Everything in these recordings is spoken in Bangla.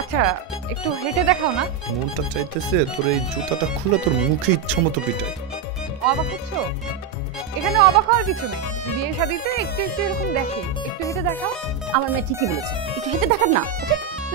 আচ্ছা একটু হেঁটে দেখাও না। মনটা চাইতেছে তোর এই জুতাটা খুলে তোর মুখে ইচ্ছা মতো পিটাই। অবাক হচ্ছ? এখানে অবাক হওয়ার কিছু নেই, বিয়ে শাদিতে একটু একটু এরকম দেখে। একটু হেঁটে দেখাও। আমার মেয়ে ঠিকই বলেছে, একটু হেঁটে দেখান না।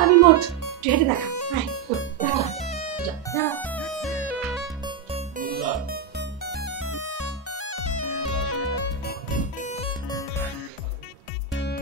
আমি মোট একটু হেঁটে দেখা।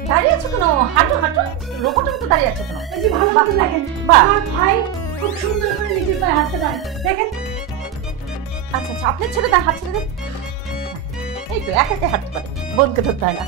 দাঁড়িয়ে আছো কেন? হাঁটো হাঁটো, রোবটের মতো দাঁড়িয়ে আছো কেন? এই যে ভালো মতো দেখেন, আমার ভাই খুব সুন্দর করে নিজের পায়ে হাঁটতে পারে, দেখেন। আচ্ছা আচ্ছা, আপনার ছেলে তার হাত ছেড়ে দেন। এই তো একা একা হাঁটতে পারে, বোনকে ধরতে হয় না।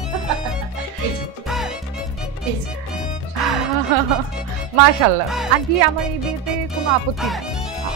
মাশাআল্লাহ। আন্টি আমার এই বিয়েতে কোনো আপত্তি নাই।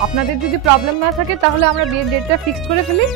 আপনাদের যদি প্রবলেম না থাকে তাহলে আমরা বিয়ের ডেটটা ফিক্সড করে ফেলি।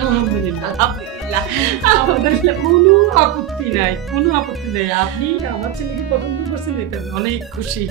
আলহামদুলিল্লাহ আলহামদুলিল্লাহ, আমাদের কোনো আপত্তি নাই, কোনো আপত্তি নেই। আপনি আমার ছেলেকে পছন্দ করছেন, এটা অনেক খুশি।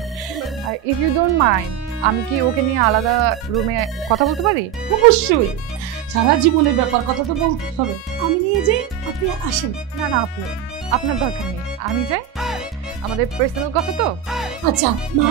আর ইফ ইউ ডোন্ট মাইন্ড, আমি কি ওকে নিয়ে আলাদা রুমে কথা বলতে পারি? অবশ্যই, সারা জীবনের ব্যাপার, কথা তো বলতে হবে। আমি নিয়ে যাই, আপনি আসেন। না না আপু, আপনার দরকার নেই, আমি যাই, আমাদের পার্সোনাল কথা তো। আচ্ছা মা,